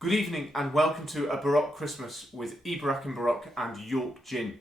Good evening and welcome to a Baroque Christmas with Eboracum Baroque and York Gin.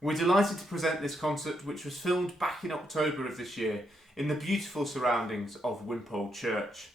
We're delighted to present this concert, which was filmed back in October of this year in the beautiful surroundings of Wimpole Church.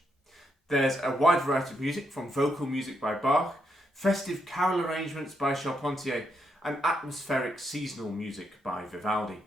There's a wide variety of music, from vocal music by Bach, festive carol arrangements by Charpentier and atmospheric seasonal music by Vivaldi.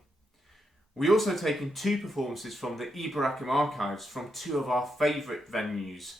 We also take in two performances from the Eboracum archives from two of our favourite venues.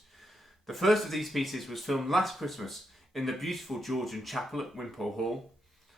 The first of these pieces was filmed last Christmas in the beautiful Georgian chapel at Wimpole Hall,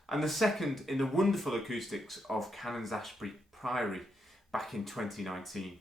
and the second in the wonderful acoustics of Canons Ashbury Priory back in 2019.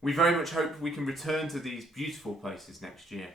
We very much hope we can return to these beautiful places next year.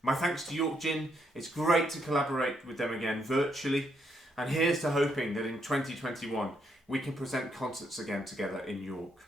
My thanks to York Gin. It's great to collaborate with them again virtually, and here's to hoping that in 2021 we can present concerts again together in York.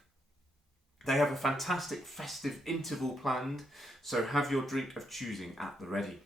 They have a fantastic festive interval planned, so have your drink of choosing at the ready.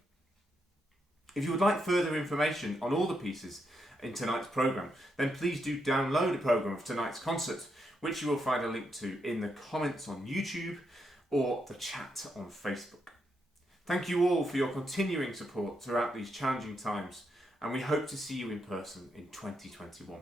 If you would like further information on all the pieces in tonight's programme, then please do download a programme of tonight's concert, which you will find a link to in the comments on YouTube or the chat on Facebook. Thank you all for your continuing support throughout these challenging times, and we hope to see you in person in 2021.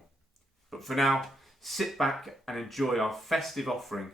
But for now, sit back and enjoy our festive offering,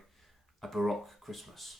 a Baroque Christmas.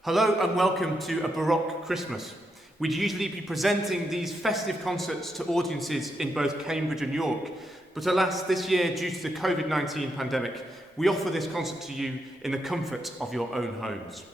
Hello and welcome to a Baroque Christmas. We'd usually be presenting these festive concerts to audiences in both Cambridge and York, but alas, this year, due to the COVID-19 pandemic, we offer this concert to you in the comfort of your own homes.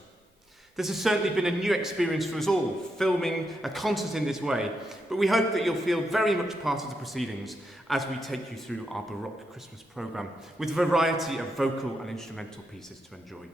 This has certainly been a new experience for us all, filming a concert in this way, but we hope that you'll feel very much part of the proceedings as we take you through our Baroque Christmas programme, with a variety of vocal and instrumental pieces to enjoy.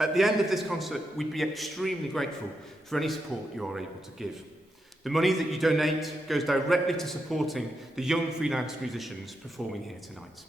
At the end of this concert, we'd be extremely grateful for any support you are able to give. The money that you donate goes directly to supporting the young freelance musicians performing here tonight.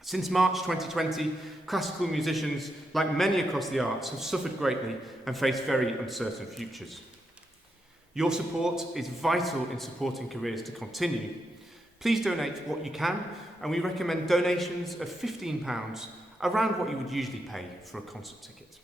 Since March 2020, classical musicians, like many across the arts, have suffered greatly and face very uncertain futures. Your support is vital in supporting careers to continue. Please donate what you can, and we recommend donations of £15, around what you would usually pay for a concert ticket.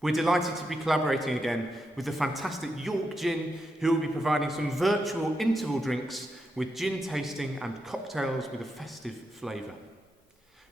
We're delighted to be collaborating again with the fantastic York Gin, who will be providing some virtual interval drinks with gin tasting and cocktails with a festive flavour.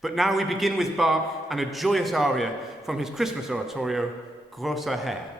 But now we begin with Bach and a joyous aria from his Christmas oratorio, Großer Herr.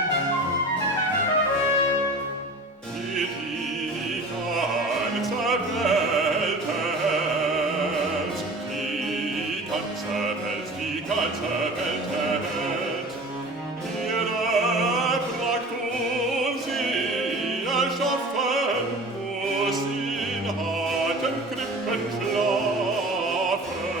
Krippen schlafen.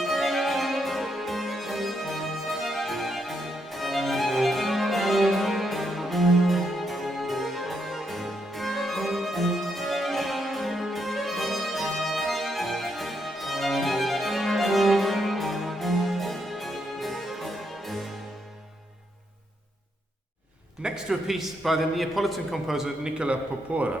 Next to a piece by the Neapolitan composer Nicola Porpora,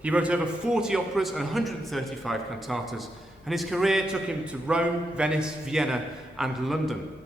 he wrote over 40 operas and 135 cantatas, and his career took him to Rome, Venice, Vienna, and London.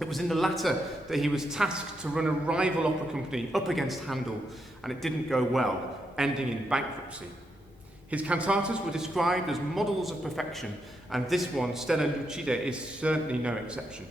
It was in the latter that he was tasked to run a rival opera company up against Handel, and it didn't go well, ending in bankruptcy. His cantatas were described as models of perfection, and this one, Stella Lucida, is certainly no exception.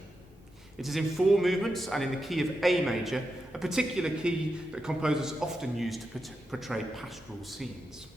It is in 4 movements and in the key of A major, a particular key that composers often use to portray pastoral scenes.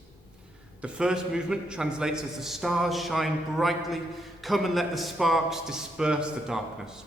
The first movement translates as the stars shine brightly, come and let the sparks disperse the darkness.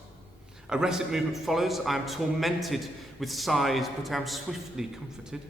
A recit movement follows, I am tormented with sighs, but I am swiftly comforted.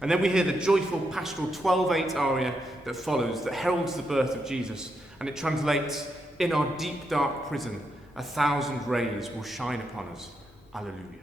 And then we hear the joyful pastoral 12/8 aria that follows, that heralds the birth of Jesus, and it translates, in our deep dark prison, 1,000 rays will shine upon us. Alleluia.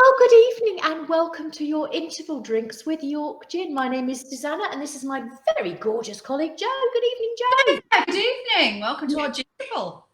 Well, good evening and welcome to your interval drinks with York Gin. My name is Susanna and this is my very gorgeous colleague Jo. Good evening, Jo. Yeah, good evening. Welcome to our interval.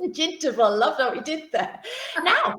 Ginterval, loved what we did there. Now,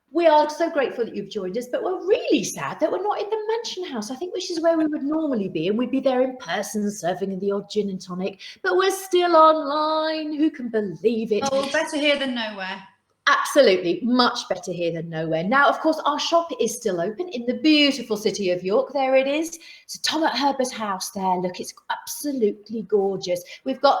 we are so grateful that you've joined us, but we're really sad that we're not in the Mansion House, I think, which is where we would normally be, and we'd be there in person serving the odd gin and tonic, but we're still online. Who can believe it? Oh, better here than nowhere. Absolutely, much better here than nowhere. Now, of course, our shop is still open in the beautiful city of York. There it is. So Tom at Herber's house there. Look, it's absolutely gorgeous. We've got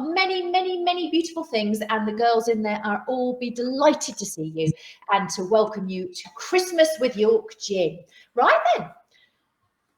many, many, many beautiful things, and the girls in there are all be delighted to see you and to welcome you to Christmas with York Gin. Right then.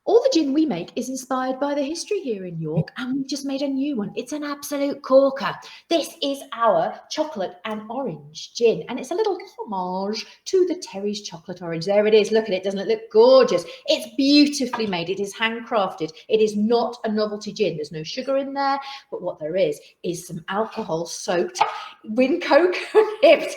All the gin we make is inspired by the history here in York, and we've just made a new one. It's an absolute corker. This is our chocolate and orange gin, and it's a little homage to the Terry's chocolate orange. There it is. Look at it. Doesn't it look gorgeous? It's beautifully made. It is handcrafted. It is not a novelty gin. There's no sugar in there, but what there is some alcohol soaked with cocoa nibs.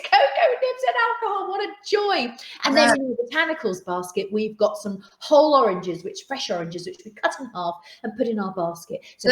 Cocoa nibs and alcohol. What a joy. And then in the botanicals basket, we've got some whole oranges, fresh oranges, which we cut in half and put in our basket. So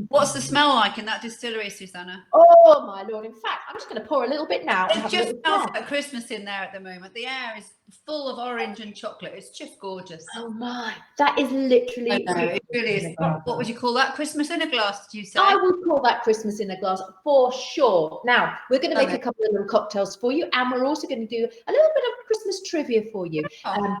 what's the smell like in that distillery, Susanna? Oh my Lord. In fact, I'm just going to pour a little bit now. It just smells like Christmas in there at the moment. The air is full of orange and chocolate. It's just gorgeous. Oh my, that is literally. It really is. What would you call that? Christmas in a glass, did you say? I would call that Christmas in a glass for sure. Now, we're going to make a couple of little cocktails for you, and we're also going to do a little bit of Christmas trivia for you, for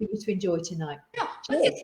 you to enjoy tonight. Yeah, cheers.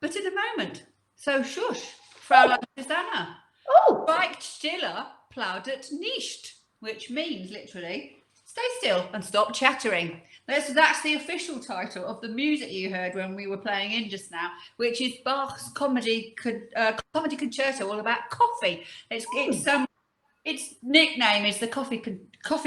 But in a moment. So shush, Frau Susanna. Oh. Schweigt stiller, plaudert nicht, which means literally, stay still and stop chattering. That's the official title of the music you heard when we were playing in just now, which is Bach's comedy concerto, all about coffee. Its nickname is the coffee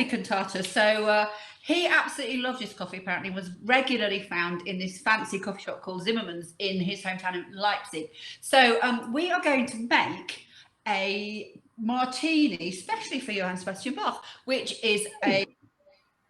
cantata. So he absolutely loved his coffee. Apparently, was regularly found in this fancy coffee shop called Zimmermann's in his hometown of Leipzig. So we are going to make a Martini, especially for Johann Sebastian Bach, which is a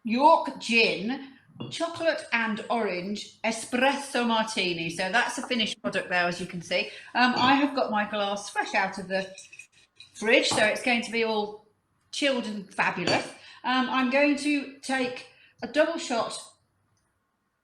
York gin, chocolate and orange espresso martini. So that's a finished product there, as you can see. I have got my glass fresh out of the fridge, so it's going to be all chilled and fabulous. I'm going to take a double shot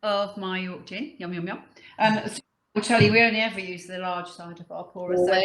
of my York gin. Yum, yum, yum. I'll tell you, we only ever use the large side of our pourer, so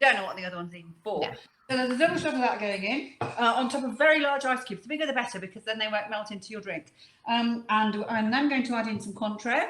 don't know what the other one's even for. Yeah. So there's a double shot of that going in on top of very large ice cubes. The bigger the better, because then they won't melt into your drink. And I'm then going to add in some Cointreau,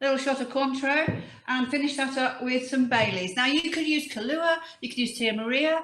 little shot of Cointreau, and finish that up with some Baileys. Now you could use Kahlua, you could use Tia Maria,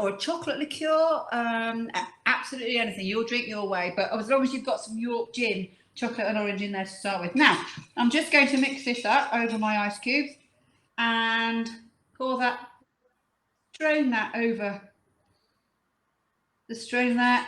or a chocolate liqueur, absolutely anything. You'll drink your way, but as long as you've got some York gin, chocolate and orange in there to start with. Now I'm just going to mix this up over my ice cubes and pour that. Strain that over the strain there.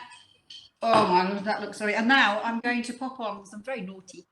Oh my Lord, that looks sorry. And now I'm going to pop on some very naughty,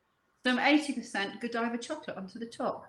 some 80% Godiva chocolate onto the top.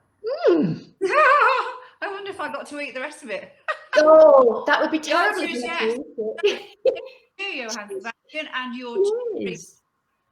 I wonder if I got to eat the rest of it. Oh, that would be terrible. Yes. You, Johann Sebastian, and your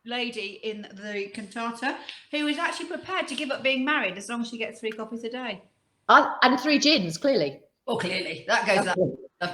lady in the cantata, who is actually prepared to give up being married as long as she gets 3 coffees a day. And 3 gins, clearly. Oh, clearly. That goes that.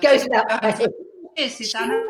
Goes that way. Yes, Susanna.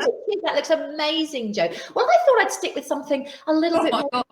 That looks amazing, Jo. Well, I thought I'd stick with something a little bit more.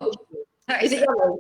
Is it yellow?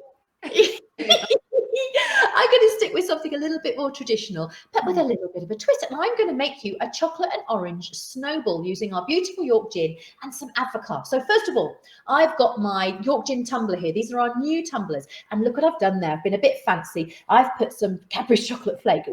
I'm going to stick with something a little bit more traditional, but with a little bit of a twist. And I'm going to make you a chocolate and orange snowball using our beautiful York gin and some avocat. So first of all, I've got my York gin tumbler here. These are our new tumblers. And look what I've done there. I've been a bit fancy. I've put some Cadbury's chocolate flake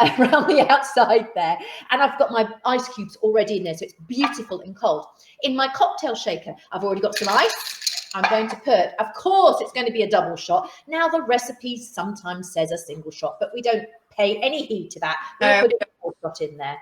around the outside there. And I've got my ice cubes already in there. So it's beautiful and cold. In my cocktail shaker, I've already got some ice. I'm going to put, of course, it's going to be a double shot. Now, the recipe sometimes says a single shot, but we don't pay any heed to that. We'll put a double shot in there.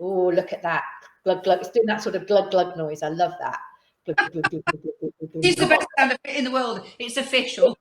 Oh, look at that. Glug, glug. It's doing that sort of glug, glug noise. I love that. Glug, glug, glug, glug, glug, glug, glug. It's the best sound effect in the world. It's official.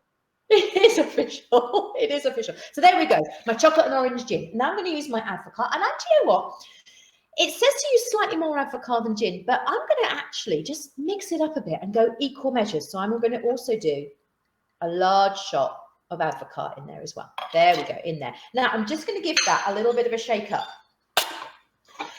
It is official. It is official. So there we go. My chocolate and orange gin. Now I'm going to use my avocat. And actually, you know what? It says to use slightly more avocat than gin, but I'm going to actually just mix it up a bit and go equal measures. So I'm going to also do a large shot of advocaat in there as well. There we go, in there. Now I'm just going to give that a little bit of a shake up.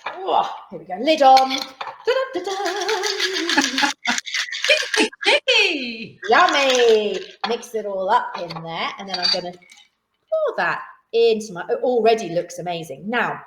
Oh, here we go, lid on. Da-da-da-da. Yummy! Mix it all up in there, and then I'm going to pour that into my. It already looks amazing. Now,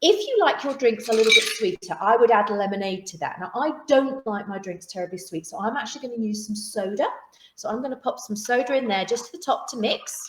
if you like your drinks a little bit sweeter, I would add lemonade to that. Now, I don't like my drinks terribly sweet, so I'm actually going to use some soda. So I'm going to pop some soda in there just to the top to mix.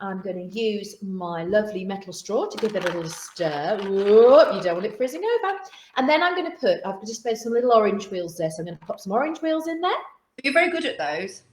I'm going to use my lovely metal straw to give it a little stir. Whoop, you don't want it frizzing over. And then I'm going to put, I've just made some little orange wheels there. So I'm going to pop some orange wheels in there. You're very good at those.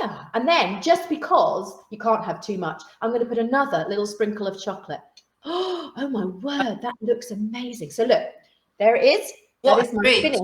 Yeah. And then just because you can't have too much, I'm going to put another little sprinkle of chocolate. Oh my word, that looks amazing. So look, there it is. That is my finished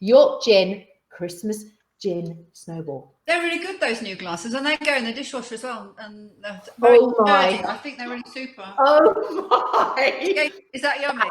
York Gin Christmas Gin Snowball. They're really good, those new glasses, and they go in the dishwasher as well. And they're very sturdy. I think they're really super. Oh my! Is that yummy?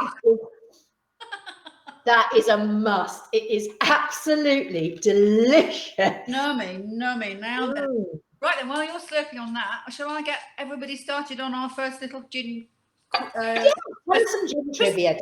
That is a must. It is absolutely delicious. Nummy. Now then. Right then, while you're slurping on that, shall I get everybody started on our first little gin? Yeah, some gin trivia. All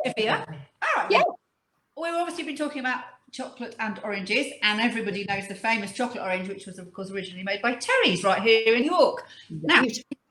right. Yeah. We've obviously been talking about chocolate and oranges, and everybody knows the famous chocolate orange, which was of course originally made by Terry's right here in York. Now,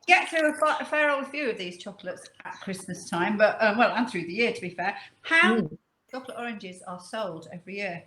get through a fair old few of these chocolates at Christmas time, but well, and through the year, to be fair. How many chocolate oranges are sold every year?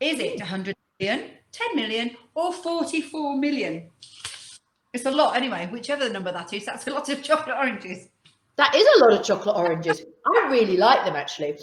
Is it 100 million, 10 million, or 44 million? It's a lot anyway. Whichever the number that is, that's a lot of chocolate oranges. That is a lot of chocolate oranges. I really like them, actually.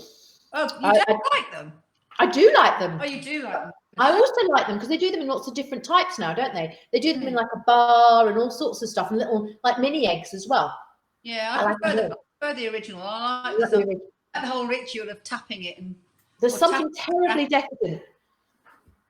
Oh, you don't like them? I do like them. Oh, you do like them? I also like them because they do them in lots of different types now, don't they? They do them in like a bar and all sorts of stuff, and little like mini eggs as well. Yeah, I prefer the original. I like the whole ritual of tapping it. And there's something terribly decadent.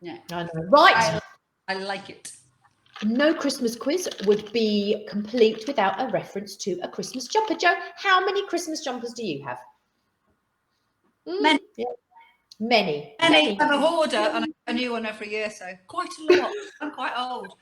Yeah, I know. Right. I like it. No Christmas quiz would be complete without a reference to a Christmas jumper. Jo, how many Christmas jumpers do you have? Many. Yeah. Many. I'm a hoarder and a new one every year, so quite a lot. I'm quite old.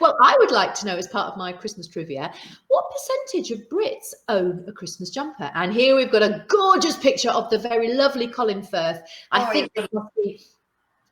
Well, I would like to know, as part of my Christmas trivia, what percentage of Brits own a Christmas jumper? And here we've got a gorgeous picture of the very lovely Colin Firth. I think it must be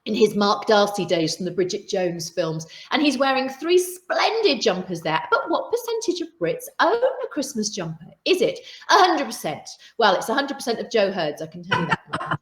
in his Mark Darcy days from the Bridget Jones films. And he's wearing 3 splendid jumpers there. But what percentage of Brits own a Christmas jumper? Is it 100%? Well, it's 100% of Joe Hurd's, I can tell you that much.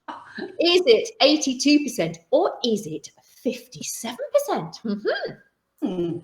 Is it 82% or is it 57%?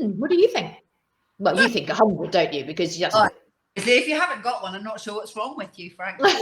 What do you think? Well, you think 100, don't you? Because you just... If you haven't got one, I'm not sure what's wrong with you, frankly.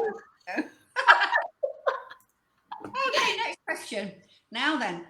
Okay, next question. Now then,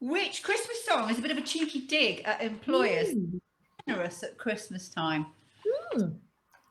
which Christmas song is a bit of a cheeky dig at employers generous at Christmas time?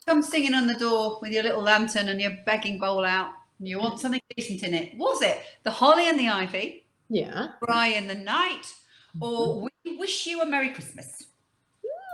Come singing on the door with your little lantern and your begging bowl out, and you want something decent in it. Was it The Holly and the Ivy? Yeah. Cry in the Night? Or We Wish You a Merry Christmas?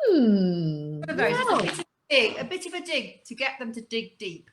One of those. It's a bit of a dig to get them to dig deep.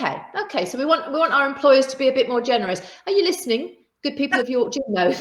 Okay. So we want our employers to be a bit more generous. Are you listening, good people of York? No,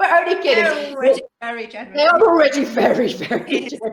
we're only kidding. They're already very generous. They are already very, very generous.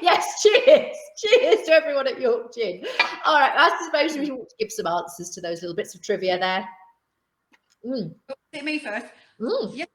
Yes, cheers to everyone at York Gin. All right, I suppose we want to give some answers to those little bits of trivia there. Is it me first? Yeah.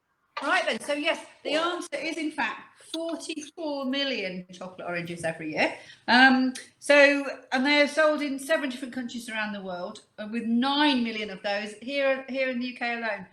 Right then. So yes, the answer is in fact 44 million chocolate oranges every year. And they're sold in 7 different countries around the world, with 9 million of those here in the UK alone.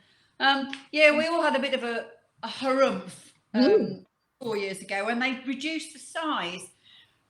We all had a bit of a harumph 4 years ago when they reduced the size,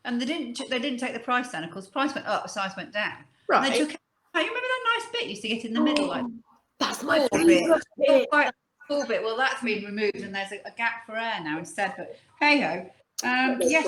and they didn't take the price down. Of course, the price went up, the size went down. Right. And they took. You remember that nice bit you used to get in the middle, like that's my favourite bit. Full bit. Well, that's been removed, and there's a gap for air now instead. But hey ho. Yes,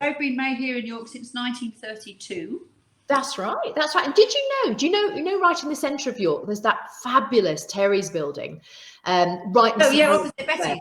they've been made here in York since 1932. That's right. And do you know, right in the centre of York, there's that fabulous Terry's building, right. Opposite Betty's.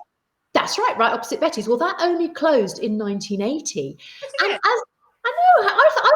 That's right opposite Betty's. Well, that only closed in 1980, and I would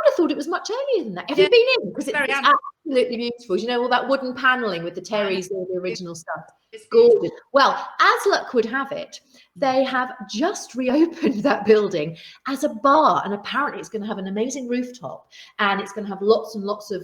have thought it was much earlier than that. Have you been in? Because it's absolutely beautiful. You know, all that wooden panelling with the Terry's, all the original stuff. Gorgeous. Well, as luck would have it, they have just reopened that building as a bar, and apparently it's going to have an amazing rooftop, and it's going to have lots and lots of,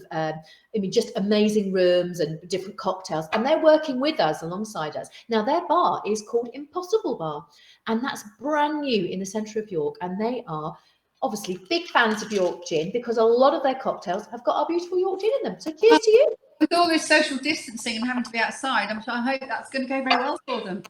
just amazing rooms and different cocktails. And they're working with us, alongside us. Now, their bar is called Impossible Bar, and that's brand new in the centre of York, and they are obviously big fans of York gin because a lot of their cocktails have got our beautiful York gin in them. So cheers to you. With all this social distancing and having to be outside, I hope that's going to go very well for them.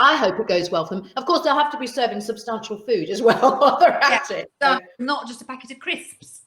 I hope it goes well for them. Of course, they'll have to be serving substantial food as well while they're at it. So not just a packet of crisps.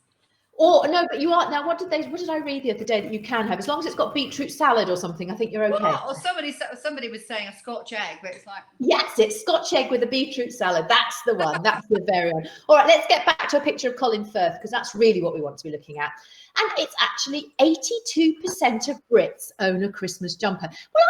Or no, but you are now. What did I read the other day that you can have, as long as it's got beetroot salad or something? I think you're okay. Well, or somebody was saying a Scotch egg, but it's like, yes, it's Scotch egg with a beetroot salad. That's the one. That's the very one. All right, let's get back to a picture of Colin Firth, because that's really what we want to be looking at. And it's actually 82% of Brits own a Christmas jumper. Well,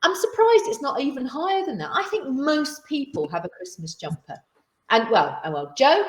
I'm surprised it's not even higher than that. I think most people have a Christmas jumper. And well, Joe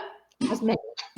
has many,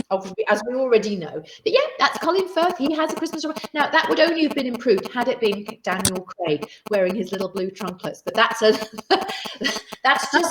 obviously, as we already know. But yeah, that's Colin Firth. He has a Christmas jumper. Now, that would only have been improved had it been Daniel Craig wearing his little blue trumpets. But that's just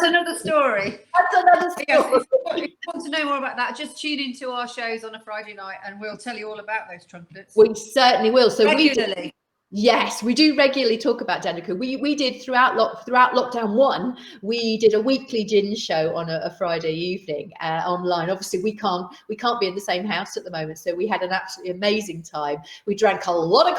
another story. That's another story. Yes, if you want to know more about that, just tune into our shows on a Friday night and we'll tell you all about those trumpets. We certainly will. So regularly. Yes, we do regularly talk about Danica. We did throughout lockdown 1, we did a weekly gin show on a Friday evening online. Obviously, we can't be in the same house at the moment, so we had an absolutely amazing time. We drank a lot of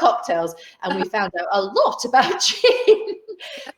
cocktails and we found out a lot about gin.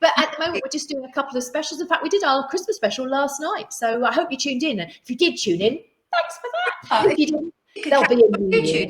But at the moment, we're just doing a couple of specials. In fact, we did our Christmas special last night, so I hope you tuned in. If you did tune in, thanks for that. If you didn't, there'll be a new year.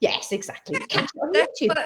Yes, exactly. Catch it on YouTube.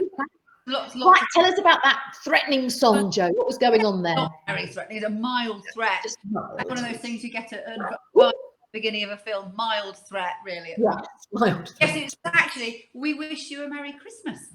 Lots right, tell us about that threatening song, Joe. What was going on there? Not very threatening. It's a mild threat. Just mild. One of those things you get at the beginning of a film. Mild threat, really. Yeah, mild threat. Yes, it's actually, we wish you a Merry Christmas.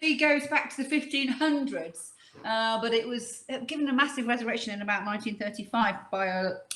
It goes back to the 1500s, but it was given a massive resurrection in about 1935 by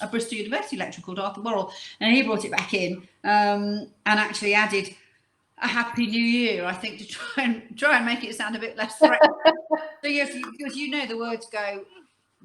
a Bristol University lecturer called Arthur Worrell, and he brought it back in and actually added a Happy New Year, I think, to try and make it sound a bit less threatening. So yes, because the words go,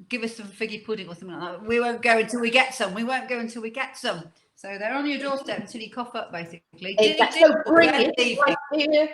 give us some figgy pudding or something like that. We won't go until we get some. We won't go until we get some. So they're on your doorstep until you cough up, basically. So bring it right here.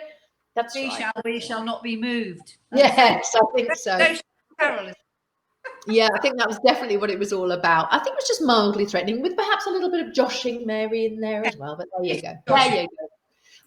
That's right. We shall not be moved. Yes, I think so. Carol. Yeah, I think that was definitely what it was all about. I think it was just mildly threatening, with perhaps a little bit of joshing Mary in there as well. But there you go. There you go.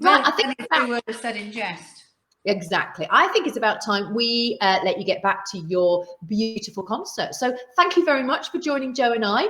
Right, I think the word was said in jest. Exactly. I think it's about time we let you get back to your beautiful concert. So thank you very much for joining Joe and I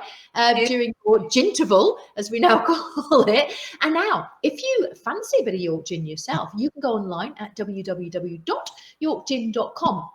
during your ginterval, as we now call it. And now, if you fancy a bit of York gin yourself, you can go online at www.yorkgin.com.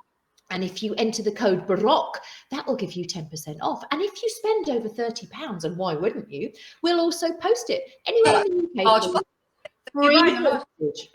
And if you enter the code Baroque, that will give you 10% off. And if you spend over £30, and why wouldn't you, we'll also post it anywhere in the UK. Free postage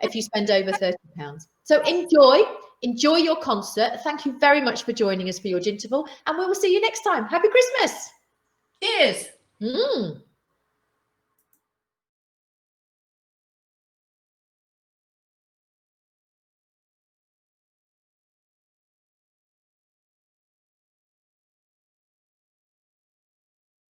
if you spend over £30. So enjoy your concert. Thank you very much for joining us for your ginterval, and we will see you next time. Happy Christmas. Cheers.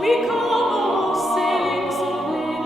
We come sailing so plainly.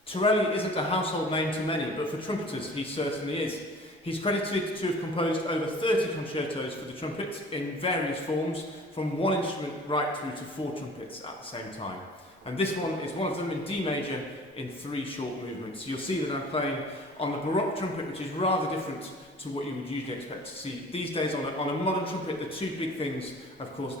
Torelli isn't a household name to many, but for trumpeters he certainly is. He's credited to have composed over 30 concertos for the trumpet in various forms, from one instrument right through to 4 trumpets at the same time. And this one is one of them in D major in 3 short movements. You'll see that I'm playing on the Baroque trumpet, which is rather different to what you would usually expect to see these days on a modern trumpet. The 2 big things, of course,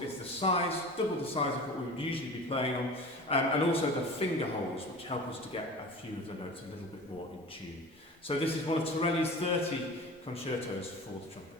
is the size, double the size of what we would usually be playing on, and also the finger holes, which help us to get a few of the notes a little bit more in tune. So this is one of Torelli's 30 concertos for the trumpet.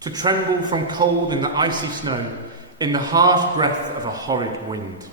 to tremble from cold in the icy snow, in the harsh breath of a horrid wind,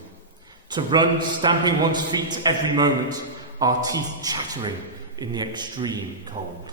to run stamping one's feet every moment, our teeth chattering in the extreme cold.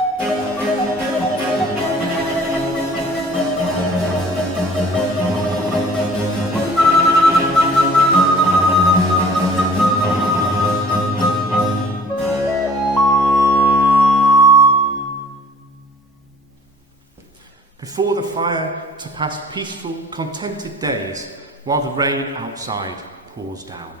Before the fire to pass peaceful, contented days while the rain outside pours down.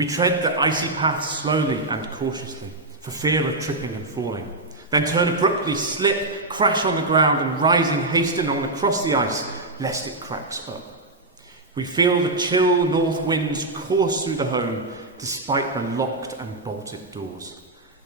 We tread the icy path slowly and cautiously, for fear of tripping and falling, then turn abruptly, slip, crash on the ground, and rising hasten on across the ice, lest it cracks up. We feel the chill north winds course through the home, despite the locked and bolted doors.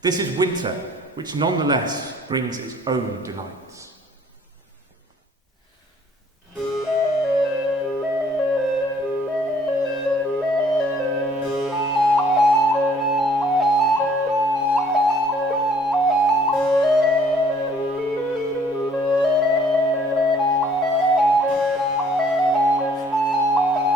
This is winter, which nonetheless brings its own delights.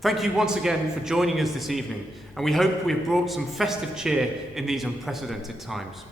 Thank you once again for joining us this evening, and we hope we have brought some festive cheer in these unprecedented times.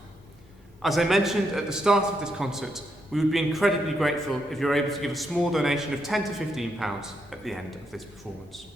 As I mentioned at the start of this concert, we would be incredibly grateful if you're able to give a small donation of £10 to £15 at the end of this performance.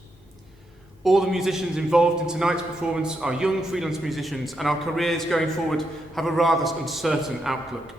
All the musicians involved in tonight's performance are young freelance musicians, and our careers going forward have a rather uncertain outlook.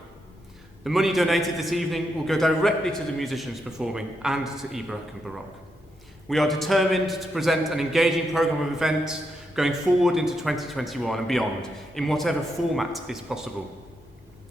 The money donated this evening will go directly to the musicians performing and to Eboracum Baroque. We are determined to present an engaging programme of events going forward into 2021 and beyond, in whatever format is possible.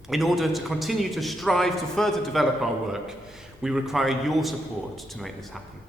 In order to continue to strive to further develop our work, we require your support to make this happen.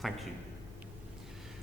Thank you.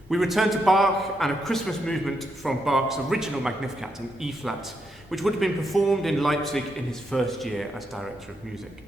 We return to Bach and a Christmas movement from Bach's original Magnificat in E-flat, which would have been performed in Leipzig in his first year as director of music.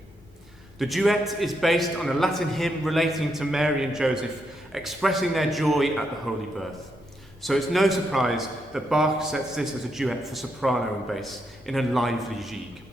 The duet is based on a Latin hymn relating to Mary and Joseph, expressing their joy at the Holy Birth. So it's no surprise that Bach sets this as a duet for soprano and bass in a lively gigue.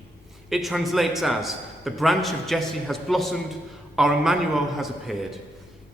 It translates as, "The branch of Jesse has blossomed, our Emmanuel has appeared.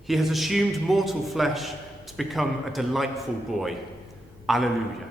He has assumed mortal flesh to become a delightful boy. Alleluia."